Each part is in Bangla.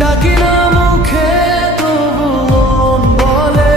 ডাকি না মুখে তবু মন বলে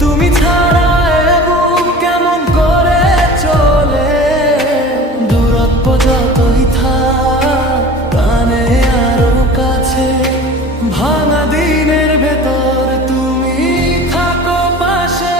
তুমি ছাড়া এ বুক কেমন করে চলে। দূরত্ব যতই থাক কানে আরো কাছে, ভাঙা দিনের ভেতর তুমি থাকো পাশে।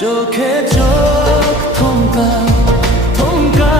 চোখে চোখ থমকা থমকা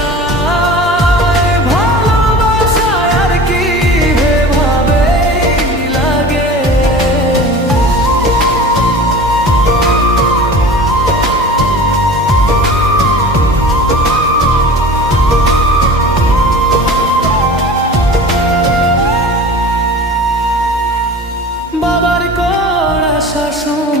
শাসন,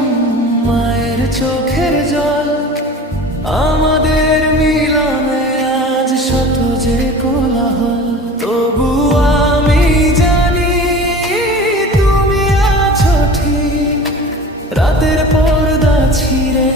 মায়ের চোখের জল, আমাদের মিলনে আজ শত যে কোলাহল। তবু আমি জানি তুমি আছো ঠিক, রাতের পর্দা ছিঁড়ে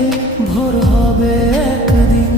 ভোর হবে একদিন।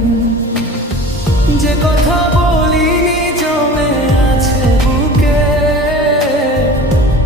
যে কথা বলিনি জমে আছে বুকে,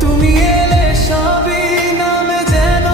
তুমি এলে সবই নামে যেন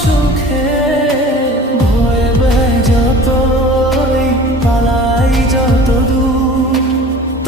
সুখে। ভয়ে ভয়ে যতই পালাই যত দূর,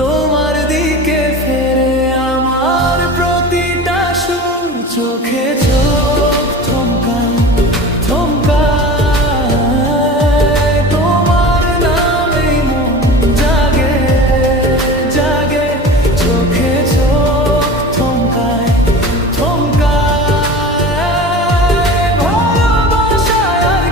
তোমার দিকে ফেরে আমার প্রতিটা সুর। চোখে চোখ